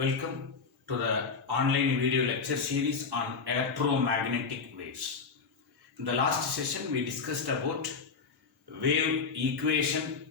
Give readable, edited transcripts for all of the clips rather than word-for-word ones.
Welcome to the online video lecture series on electromagnetic waves. In the last session, we discussed about wave equation,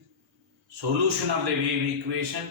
solution of the wave equation,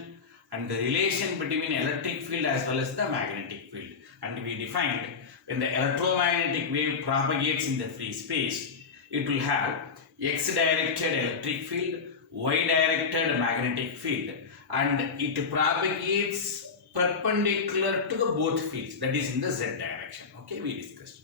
and the relation between electric field as well as the magnetic field. And we defined when the electromagnetic wave propagates in the free space, it will have x-directed electric field, y-directed magnetic field, and it propagates perpendicular to the both fields, that is in the z direction. Okay, we discussed.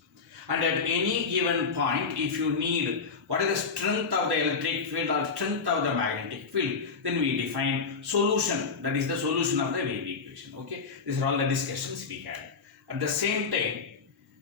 And at any given point, if you need what is the strength of the electric field or strength of the magnetic field, then we define solution, that is the solution of the wave equation. Okay, these are all the discussions we had. At the same time,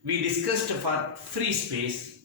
we discussed for free space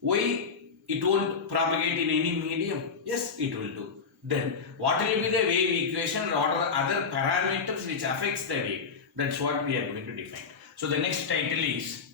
why it won't propagate in any medium. Yes, it will do. Then what will be the wave equation and what are the other parameters which affects the wave? That's what we are going to define. So the next title is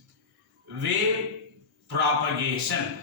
wave propagation.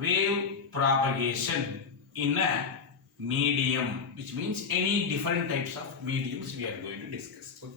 Wave propagation in a medium, which means any different types of mediums we are going to discuss. Okay.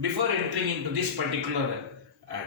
Before entering into this particular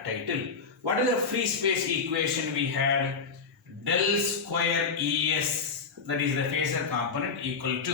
title, what is the free space equation we had? Del square Es, that is the phasor component, equal to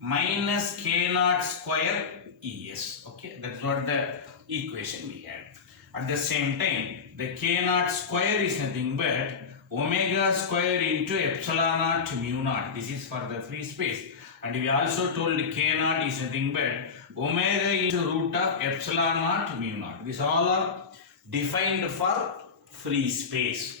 minus k naught square Es. Okay, that's what the equation we had. At the same time, the k naught square is nothing but omega square into epsilon naught mu naught. This is for the free space. And we also told k naught is nothing but omega into root of epsilon naught mu naught. These all are defined for free space.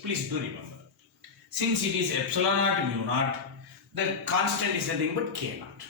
Please do remember. Since it is epsilon naught mu naught, the constant is nothing but k naught.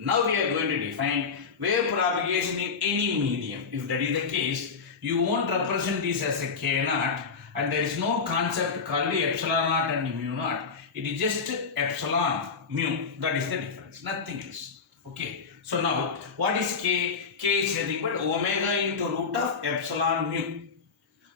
Now we are going to define wave propagation in any medium. If that is the case, you won't represent this as a k naught, and there is no concept called the epsilon naught and mu naught. It is just epsilon mu. That is the difference, nothing else. Okay. So now, what is k? K is nothing but omega into root of epsilon mu.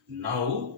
Now,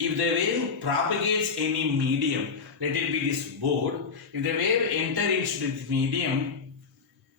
if the wave propagates any medium, let it be this board, if the wave enters into this medium,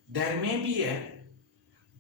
there may be a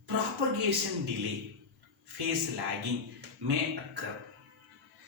propagation delay, phase lagging may occur.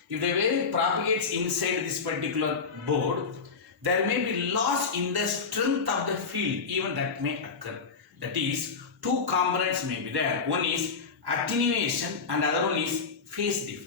If the wave propagates inside this particular board, there may be loss in the strength of the field, even that may occur. That is, two components may be there. One is attenuation and other one is phase difference.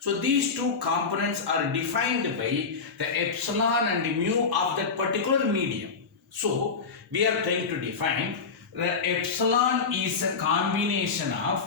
So these two components are defined by the epsilon and mu of that particular medium. So we are trying to define the epsilon is a combination of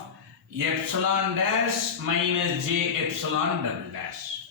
epsilon dash minus j epsilon double dash,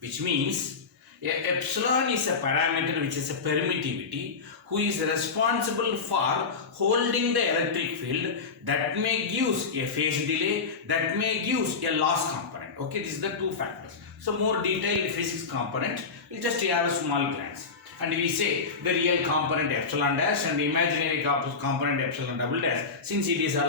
which means epsilon is a parameter which is a permittivity who is responsible for holding the electric field that may give a phase delay, that may give a loss component. Okay, these are the two factors. So more detailed physics component, we'll just have a small glance. And we say the real component epsilon dash and the imaginary component epsilon double dash. Since it is a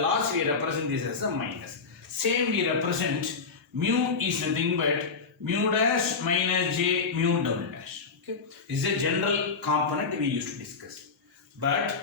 loss, we represent this as a minus. Same we represent mu is nothing but mu dash minus j mu double dash. Okay, this is a general component we used to discuss. But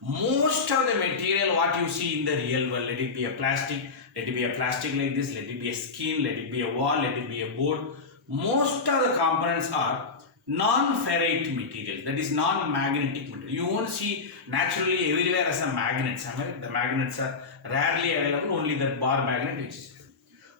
most of the material what you see in the real world, let it be a plastic, let it be a plastic like this, let it be a skin, let it be a wall, let it be a board, most of the components are non-ferrite material, that is non-magnetic material. You won't see naturally everywhere as a magnets. The magnets are rarely available, only the bar magnet which is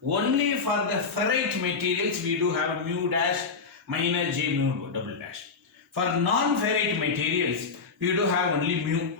only for the ferrite materials we do have mu dash minus j mu double dash. For non-ferrite materials we do have only mu.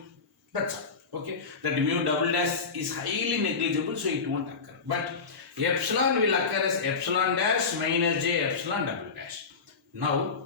That's all. Okay, that mu double dash is highly negligible, so it won't occur. But epsilon will occur as epsilon dash minus j epsilon double dash. Now,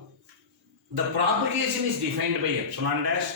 the propagation is defined by epsilon dash,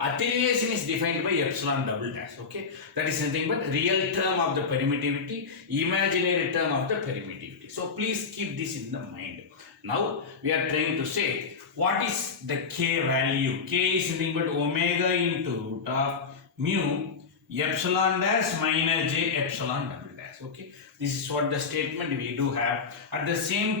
attenuation is defined by epsilon double dash. Okay, that is nothing but real term of the permittivity, imaginary term of the permittivity. So please keep this in the mind. Now we are trying to say what is the k value. K is nothing but omega into root of mu epsilon dash minus j epsilon double dash. Okay, this is what the statement we do have. At the same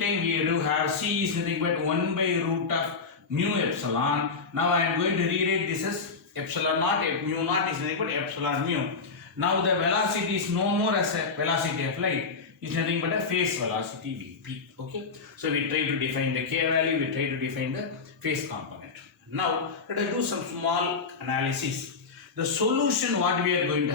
time we do have c is nothing but 1 by root of mu epsilon. Now I am going to rewrite this as epsilon naught, mu naught is nothing but epsilon mu. Now the velocity is no more as a velocity of light, it's nothing but a phase velocity Vp. Okay, so we try to define the k value, we try to define the phase component. Now let us do some small analysis. The solution what we are going to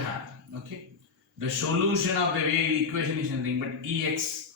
have, okay, the solution of the wave equation is nothing but Ex,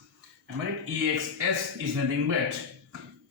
am I right? Exs is nothing but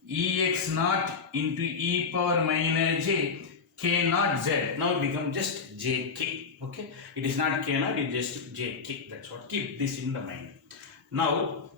Ex naught into e power minus j k naught z. Now it becomes just jk. Okay, it is not k naught, it is just jk. That's what. Keep this in the mind. Now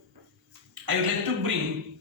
I would like to bring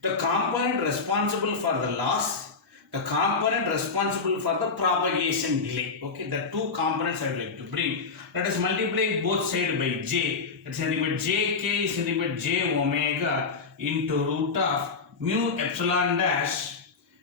the component responsible for the loss, the component responsible for the propagation delay. Okay, the two components I would like to bring. Let us multiply both sides by j. That's nothing but jk is nothing but j omega into root of mu epsilon dash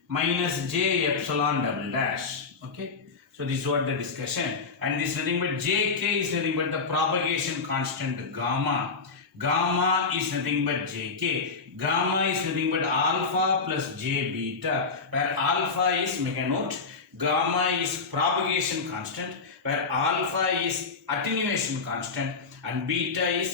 minus j epsilon double dash. Okay, so this is what the discussion, and this is nothing but jk is nothing but the propagation constant gamma. Gamma is nothing but jk. Gamma is nothing but alpha plus j beta, where alpha is, make a note, gamma is propagation constant, where alpha is attenuation constant and beta is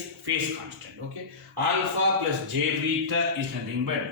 phase constant. Okay, alpha plus j beta is nothing but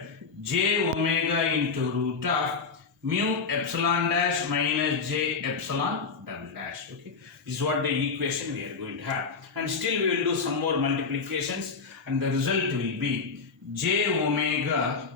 j omega into root of mu epsilon dash minus j epsilon double dash. Okay, this is what the equation we are going to have, and still we will do some more multiplications, and the result will be j omega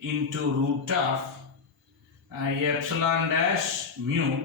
into root of epsilon dash mu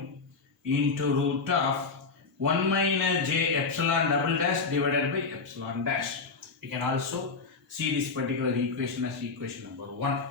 into root of 1 minus j epsilon double dash divided by epsilon dash. You can also see this particular equation as equation number 1.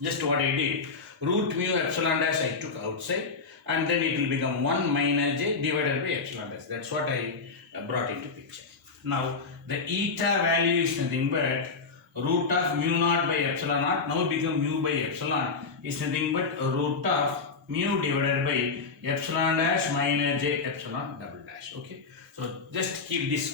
Just what I did, root mu epsilon dash I took outside, and then it will become 1 minus j divided by epsilon dash. That's what I brought into picture. Now the eta value is nothing but root of mu naught by epsilon naught. Now become mu by epsilon is nothing but root of mu divided by epsilon dash minus j epsilon double dash. Okay, so just keep this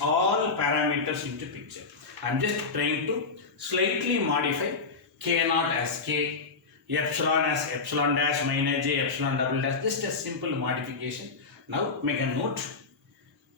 all parameters into picture. I am just trying to slightly modify k naught as k, epsilon as epsilon dash minus j epsilon double dash, just a simple modification. Now make a note,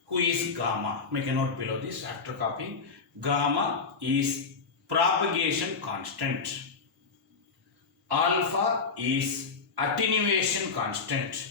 who is gamma? Make a note below this after copying. Gamma is propagation constant, alpha is attenuation constant,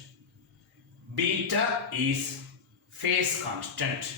beta is phase constant,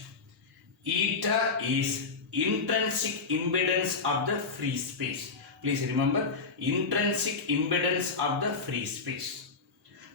eta is intrinsic impedance of the free space. Please remember, intrinsic impedance of the free space.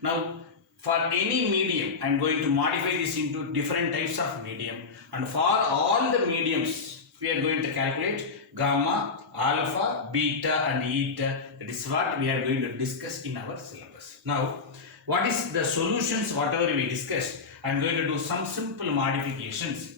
Now for any medium, I am going to modify this into different types of medium, and for all the mediums we are going to calculate gamma, alpha, beta and eta. That is what we are going to discuss in our syllabus. Now what is the solutions whatever we discussed? I am going to do some simple modifications.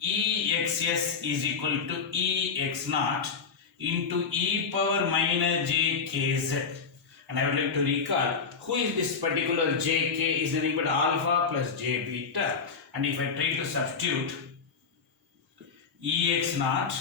Exs is equal to Ex naught into e power minus j kz, and I would like to recall who is this particular jk is nothing but alpha plus j beta, and if I try to substitute Ex naught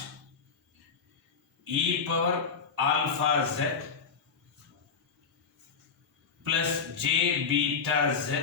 e power alpha z plus j beta z,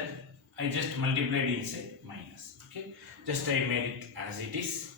I just multiplied inside minus. Okay, just I made it as it is.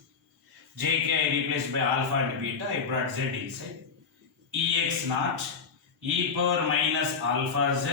Jk I replaced by alpha and beta, I brought z inside. Ex naught e power minus alpha z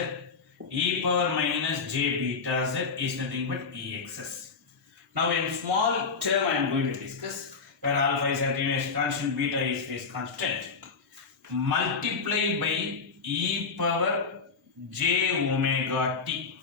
e power minus j beta z is nothing but Exs. Now in small term I am going to discuss, where alpha is attenuation constant, beta is phase constant. Multiply by e power j omega t.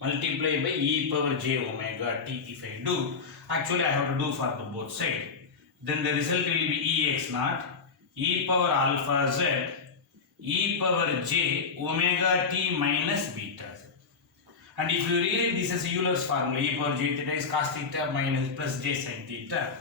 Multiply by e power j omega t. If I do, actually I have to do for the both sides. Then the result will be Ex naught e power alpha z e power j omega t minus beta z. And if you read this as Euler's formula, e power j theta is cos theta minus plus j sin theta.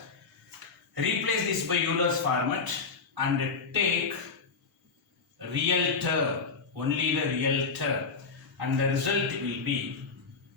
Replace this by Euler's format and take real term, only the real term, and the result will be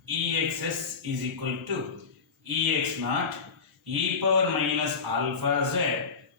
Exs is equal to Ex naught e power minus alpha z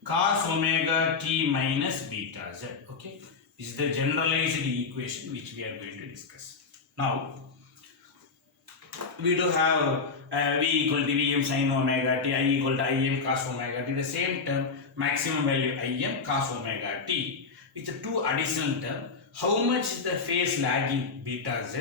cos omega t minus beta z. Okay, this is the generalized equation which we are going to discuss. Now, we do have V equal to Vm sin omega t, I equal to Im cos omega t, the same term, maximum value Im cos omega t. With the two additional term, how much is the phase lagging beta z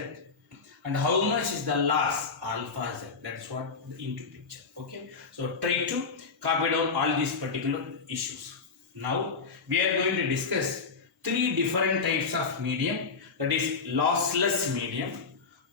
and how much is the loss alpha z. That is what into picture. Okay. So try to copy down all these particular issues. Now we are going to discuss three different types of medium, that is lossless medium,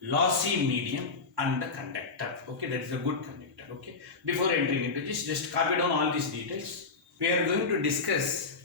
lossy medium and the conductor. Okay, that is a good conductor. Okay, before entering into this, just copy down all these details. We are going to discuss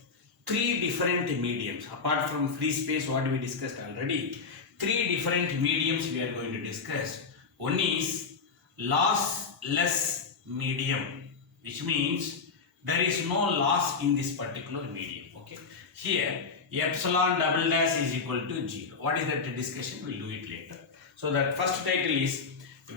three different mediums apart from free space what we discussed already. Three different mediums we are going to discuss. One is lossless medium, which means there is no loss in this particular medium. Okay, here epsilon double dash is equal to 0. What is that discussion? We'll do it later. So that first title is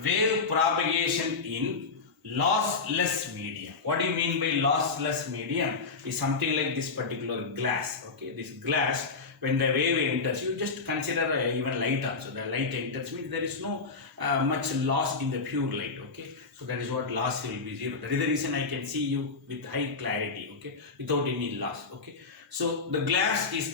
wave propagation in lossless medium. What do you mean by lossless medium? Is something like this particular glass. Okay, this glass, when the wave enters, you just consider even light also. The light enters means there is no much loss in the pure light. Okay, so that is what loss will be 0. That is the reason I can see you with high clarity. Okay, without any loss. Okay, so the glass is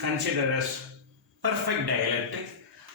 considered as perfect dielectric,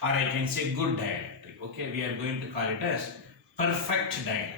or I can say good dielectric. Okay, we are going to call it as perfect dielectric.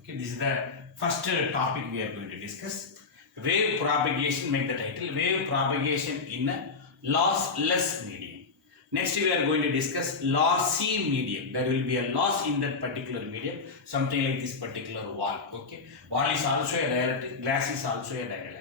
Okay, this is the first topic we are going to discuss. Wave propagation, make the title, wave propagation in a lossless medium. Next we are going to discuss lossy medium. There will be a loss in that particular medium, something like this particular wall. Okay, wall is also a dielectric, glass is also a dielectric.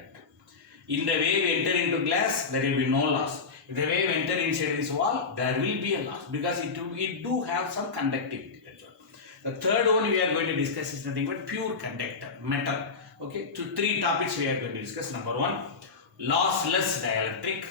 In the wave enter into glass, there will be no loss. If the wave enter inside this wall, there will be a loss because it do have some conductivity. That's all. The third one we are going to discuss is nothing but pure conductor, metal. Okay, so three topics we are going to discuss. Number one, lossless dielectric,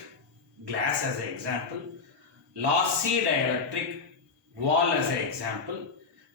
glass as an example, lossy dielectric, wall as an example,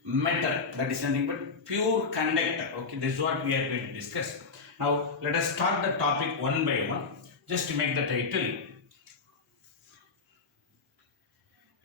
metal, that is nothing but pure conductor. Okay, this is what we are going to discuss. Now let us start the topic one by one. Just to make the title,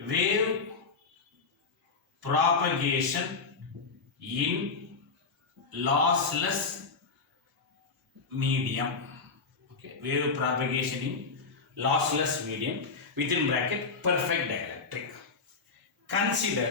wave propagation in lossless medium. Okay, wave propagation in lossless medium, within bracket perfect dielectric. Consider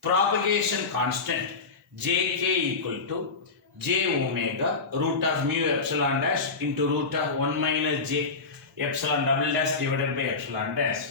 propagation constant Jk equal to j omega root of mu epsilon dash into root of 1 minus j epsilon double dash divided by epsilon dash.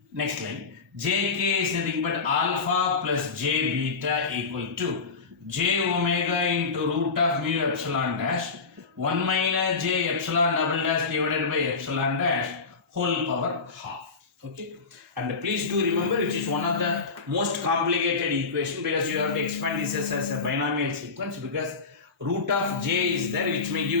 Next line, jk is nothing but alpha plus j beta equal to j omega into root of mu epsilon dash 1 minus j epsilon double dash divided by epsilon dash whole power half. Okay, and please do remember it is one of the most complicated equation because you have to expand this as a binomial sequence, because root of j is there which may give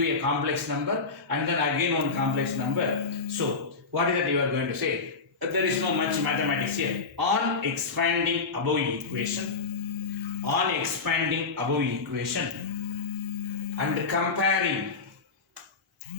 you a complex number and then again one complex number. So what is that you are going to say? There is no much mathematics here. On expanding above equation and comparing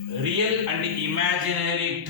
real and imaginary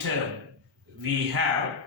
term, we have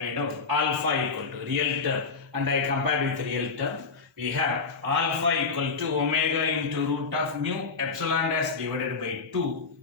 right now alpha equal to real term, and I compared with real term. We have alpha equal to omega into root of mu epsilon dash divided by 2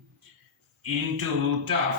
into root of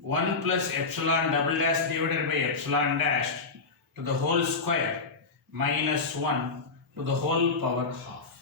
1 plus epsilon double dash divided by epsilon dash to the whole square minus 1 to the whole power half.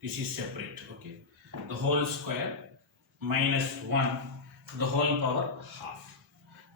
This is separate. Okay, the whole square minus 1 to the whole power half.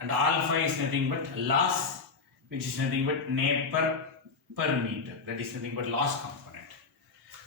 And alpha is nothing but loss, which is nothing but Nm per meter. That is nothing but loss component.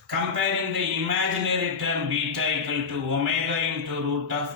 Comparing the imaginary term beta equal to omega into root of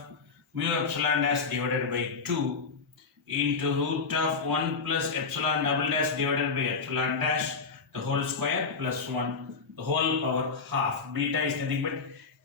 mu epsilon dash divided by 2 into root of 1 plus epsilon double dash divided by epsilon dash the whole square plus 1 the whole power half. Beta is nothing but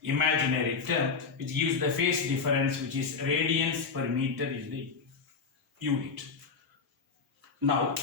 imaginary term which gives the phase difference, which is radians per meter is the unit. Now,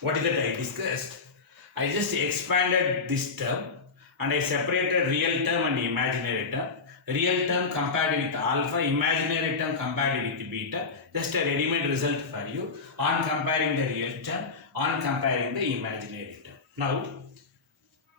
what is that I discussed? I just expanded this term and I separated real term and imaginary term. real term compared with alpha, imaginary term compared with beta, just a ready-made result for you on comparing the real term, on comparing the imaginary term. Now,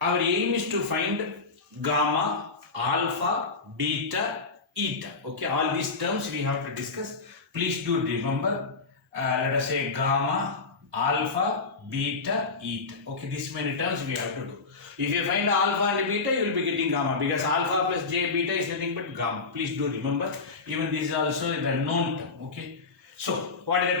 our aim is to find gamma, alpha, beta, eta. Okay, all these terms we have to discuss. Please do remember, let us say gamma, alpha, beta, eta. Okay, this many terms we have to do. If you find alpha and beta, you will be getting gamma because alpha plus j beta is nothing but gamma. Please do remember, even this is also the known term. Okay. So, what is that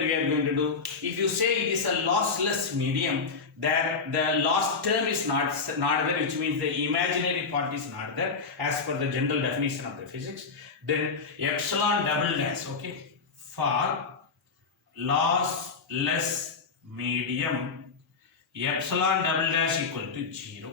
we are going to do? If you say it is a lossless medium, then the loss term is not there, which means the imaginary part is not there as per the general definition of the physics. Then epsilon double dash, okay, for lossless medium, epsilon double dash equal to 0.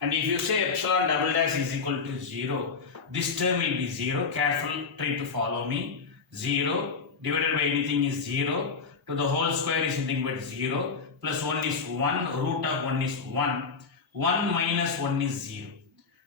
And if you say epsilon double dash is equal to 0, this term will be 0. Careful, try to follow me. 0 divided by anything is 0. To the whole square is nothing but 0. Plus 1 is 1. Root of 1 is 1. 1 minus 1 is 0.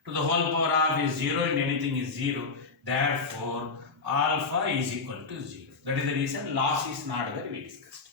To the whole power of is 0 and anything is 0. Therefore, alpha is equal to 0. That is the reason loss is not there, we discussed.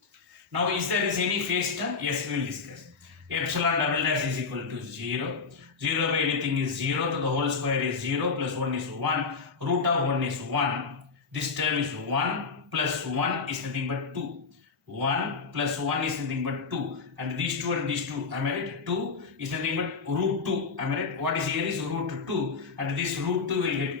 Now, is there any phase term? Yes, we will discuss. Epsilon double dash is equal to 0. 0 by anything is 0. To the whole square is 0. Plus 1 is 1. Root of 1 is 1. This term is 1. Plus 1 is nothing but 2. 1 plus 1 is nothing but 2. And these 2 and these 2, am I right? 2 is nothing but root 2. Am I right? What is here is root 2. And this root 2 will get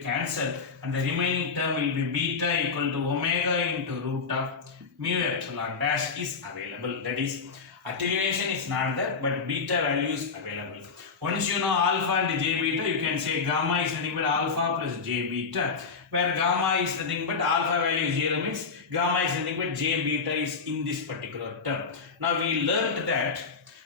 cancelled. And the remaining term will be beta equal to omega into root of mu epsilon dash is available. That is, attenuation is not there, but beta value is available. Once you know alpha and j beta, you can say gamma is nothing but alpha plus j beta, where gamma is nothing but alpha value 0 means gamma is nothing but j beta is in this particular term. Now we learned that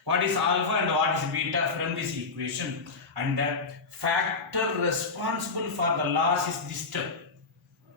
what is alpha and what is beta from this equation, and the factor responsible for the loss is this term.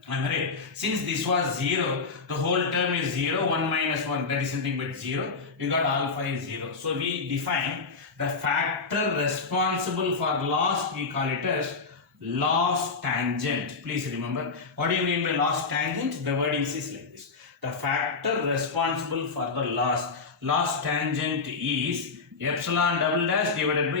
Am I right? Since this was 0, the whole term is 0, 1 minus 1, that is nothing but 0. We got alpha is 0. So we define the factor responsible for loss, we call it as loss tangent. Please remember, what do you mean by loss tangent? The wording is like this. The factor responsible for the loss tangent is epsilon double dash divided by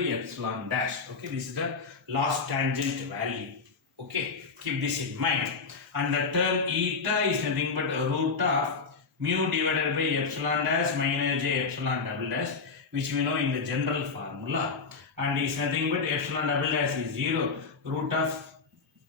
epsilon dash. Okay, this is the loss tangent value. Okay, keep this in mind. And the term eta is nothing but a root of mu divided by epsilon dash minus j epsilon double dash, which we know in the general formula. And is nothing but epsilon double dash is 0. Root of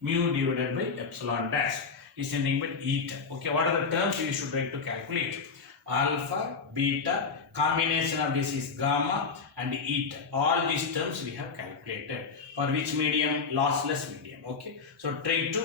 mu divided by epsilon dash is nothing but eta. Okay, what are the terms you should try to calculate? Alpha, beta, combination of this is gamma and eta. All these terms we have calculated. For which medium? Lossless medium. Okay, so try to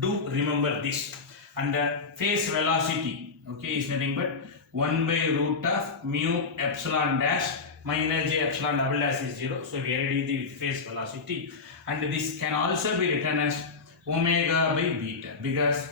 do remember this. And the phase velocity, okay, is nothing but 1 by root of mu epsilon dash minus j epsilon double dash is 0. So we already did with phase velocity. And this can also be written as omega by beta, because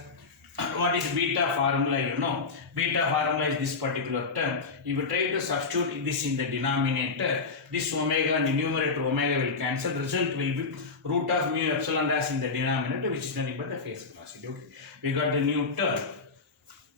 what is beta formula? You know, beta formula is this particular term. If you try to substitute this in the denominator, this omega and the numerator omega will cancel. The result will be root of mu epsilon dash in the denominator, which is nothing but the phase velocity. Okay, we got the new term.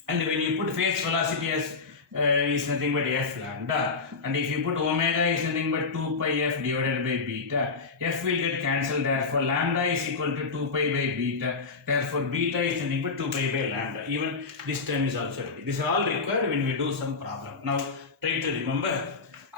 And when you put phase velocity as is nothing but f lambda, and if you put omega is nothing but 2 pi f divided by beta, f will get cancelled, therefore lambda is equal to 2 pi by beta, therefore beta is nothing but 2 pi by lambda. Even this term is also ready. This is all required when we do some problem. Now try to remember,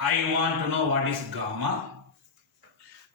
I want to know what is gamma,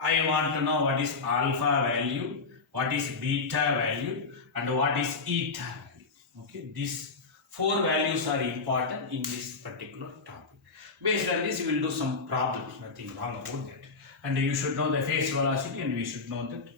I want to know what is alpha value, what is beta value, and what is eta value. Okay, these 4 values are important in this particular topic. Based on this, we will do some problems, nothing wrong about that. And you should know the phase velocity, and we should know that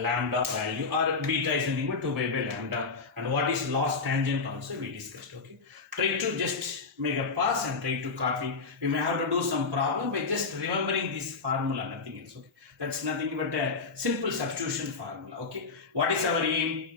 lambda value or beta is nothing but 2 pi by lambda. And what is loss tangent also we discussed. Okay, try to just make a pass and try to copy. We may have to do some problem by just remembering this formula, nothing else. Okay, that's nothing but a simple substitution formula. Okay, what is our aim?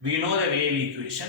We know the wave equation.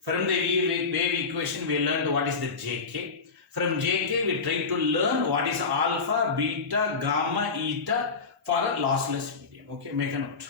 From the wave equation, we learned what is the Jk. From Jk, we try to learn what is alpha, beta, gamma, eta for a lossless medium. Okay, make a note.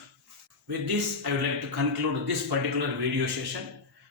With this, I would like to conclude this particular video session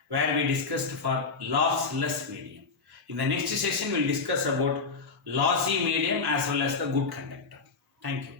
where we discussed for lossless medium. In the next session, we will discuss about lossy medium as well as the good conductor. Thank you.